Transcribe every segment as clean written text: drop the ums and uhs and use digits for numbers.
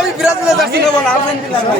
আমি ব্রাজিলের জার্সি নেব না, আর্জেন্টিনা ভাই।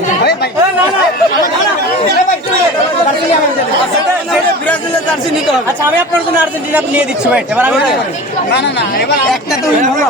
ব্রাজিলের জার্সি নিতে হবে। আচ্ছা আমি আপনার জন্য আর্জেন্টিনা নিয়ে দিচ্ছি ভাই। এবার আমি না এবার একটা তো হলো।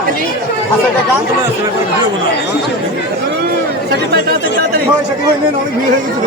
আচ্ছা এটা গান চলে আসছে এবার ভিডিও বানানো। সাকিব ভাই তাড়াতাড়ি হয়, সাকিব ভাই নেন, অনেক ভিড় হয়ে গেছে।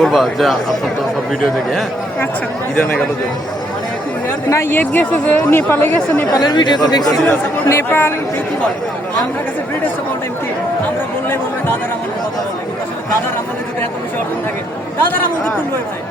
বলবা যে আপনার তো সব ভিডিও দেখে। হ্যাঁ আচ্ছা ইরানে গেল যে না ইয়েত গেছে যে নেপালে গেছে, নেপালের ভিডিও তো দেখছি। নেপাল আমার কাছে ব্রিটিশ সাপোর্ট কি আমরা বললেই বলবে দাদার আমলের কথা বলে, কিন্তু আসলে দাদার আমলে যদি এত বেশি অর্জন থাকে দাদার আমল তো তুলবে ভাই।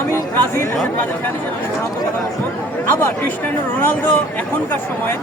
আমি ব্রাজিল বাজার ফ্যান হিসেবে রোনালদোর কথা বলবো। আবার ক্রিস্টিয়ানো রোনালদো এখনকার সময়ে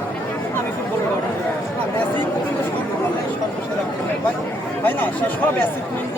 আমি ফুটবল ভাই না সব অ্যাসিস্টমেন্ট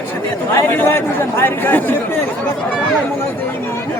একসাথে এত ভাই দুজন ভাই আমার মনে হয় যে এই মুহূর্তে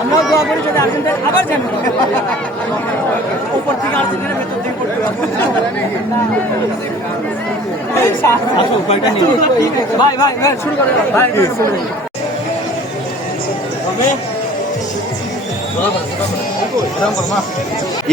আমরাও দোয়া করি যদি আর্জেন্টিনা আবার জানি উপর থেকে আর্জেন্টিনার ভেতর দিয়ে করতে ভাই ভাই ভাই শুরু করে ভাই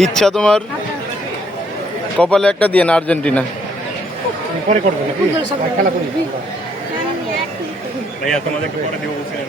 ইচ্ছা তোমার কপালে একটা দিয়ে না আর্জেন্টিনা। পরে করবো নাকি খেলা করি ভাইয়া তোমাদেরকে পরে দিব বলছিলাম।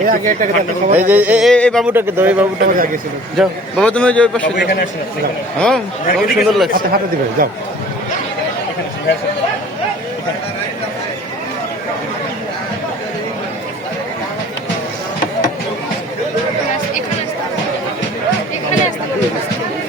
এই আগে একটা এই যে এই বাবুটাকে দাও, এই বাবুটাকে গেছিল। যাও বাবা, তুমি ওই পাশে বাবু এখানে আসেন, আপনি এখানে আসেন। হ্যাঁ খুব সুন্দর লাগছে। হাতে দিবে, যাও। এখানে আসেন, ভাইয়া আসেন।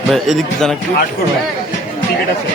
ভাই এদিক জানা কি আট করবে টিকিট আছে।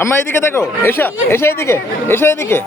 আম্মা এদিকে দেখো, এসা এসা এদিকে, এসা এদিকে,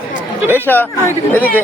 এসা এদিকে।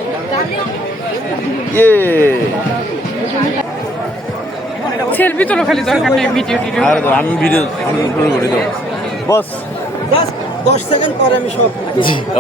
ইয়ে সেলফি তোলো, খালি দরকার নেই ভিডিও টিডিও। আরে দাও, আমি ভিডিও শুরু করি দাও বস। জাস্ট 10 সেকেন্ড পরে আমি সব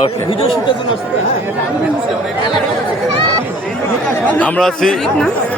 ওকে ভিডিও শুটের জন্য আসছি।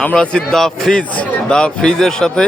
আমরা আছি দা ফ্রিজের সাথে।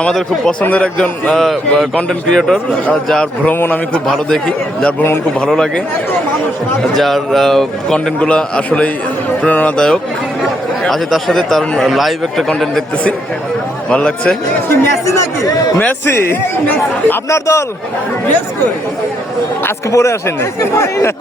আমাদের খুব পছন্দের একজন কন্টেন্ট ক্রিয়েটর, যার ভ্রমণ আমি খুব ভালো দেখি, যার ভ্রমণ খুব ভালো লাগে, যার কন্টেন্টগুলো আসলেই প্রেরণাদায়ক আছে। তার সাথে তার লাইভ একটা কন্টেন্ট দেখতেছি, ভালো লাগছে। কি মেসি নাকি? মেসি আপনার দল ইয়েস কই? আজকে পরে আসেনি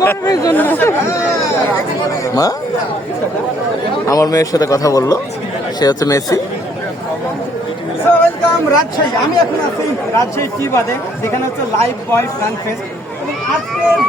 গরমের জন্য মা। আমার মেয়ের সাথে কথা বললো, সে হচ্ছে মেসি। So welcome Rajshahi. আমি এখন আছি রাজশাহী টি বাদে, যেখানে হচ্ছে লাইভ বয় ফ্যান ফেস্ট। এবং আজকের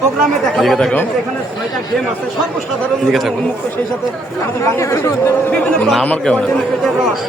প্রোগ্রামে দেখা এদিকে তাকাও। যাচ্ছে এখানে 6টা গেম আছে, সর্বসাধারণ এদিকে তাকাও। উন্মুক্ত, সেই সাথে আমাদের বাংলাদেশের বিভিন্ন না, আমার কেমন? পেজের রস।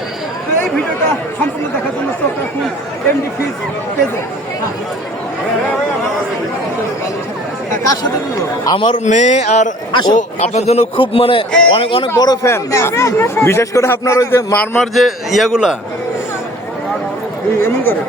তো এই ভিডিওটা সম্পূর্ণ দেখার জন্য চোখ রাখুন এমডি ফিজ পেজে। কার সাথে বলবো? আমার মেয়ে আর ও আপনার জন্য খুব মানে অনেক অনেক বড় ফ্যান। বিশেষ করে আপনার ওই যে মারমার যে ইয়াগুলা। এমন করে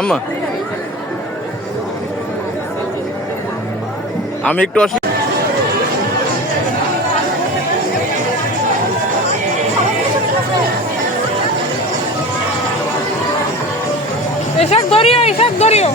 আম্মা আমি একটু আসি। এসব ধরিও, এসব ধরিও।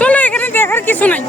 চলো, এখানে দেখার কিছু নাই।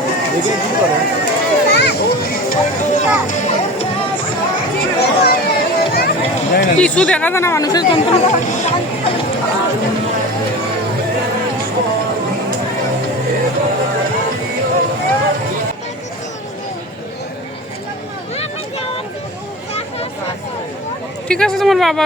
কিছু দেখা যায় না, মানুষের যন্ত্রণা। ঠিক আছে, তোমার বাবা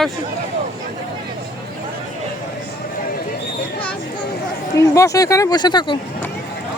বসো, এখানে বসে থাকো,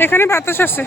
এখানে বাতাস আছে।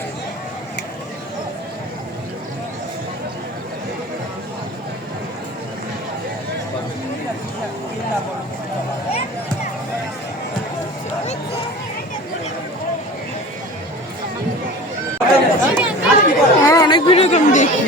আর অনেক ভিডিও তো আমি দেখি।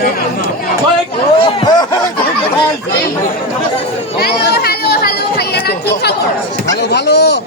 হ্যালো হ্যালো হ্যালো ভাইয়ারা, কি খবর?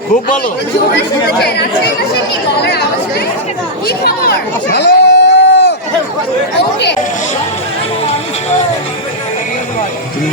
খুব ভালো। জোরে শুনতে চাই, রাজশাহী মাসে কি গলার আওয়াজ হয়? কি খবর? ওকে।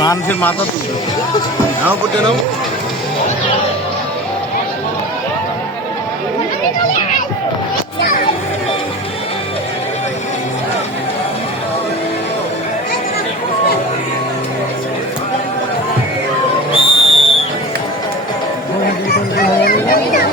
মানুষের মাথা তুলতে নাও করতে নাও।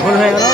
ভুল হয়ে গেল।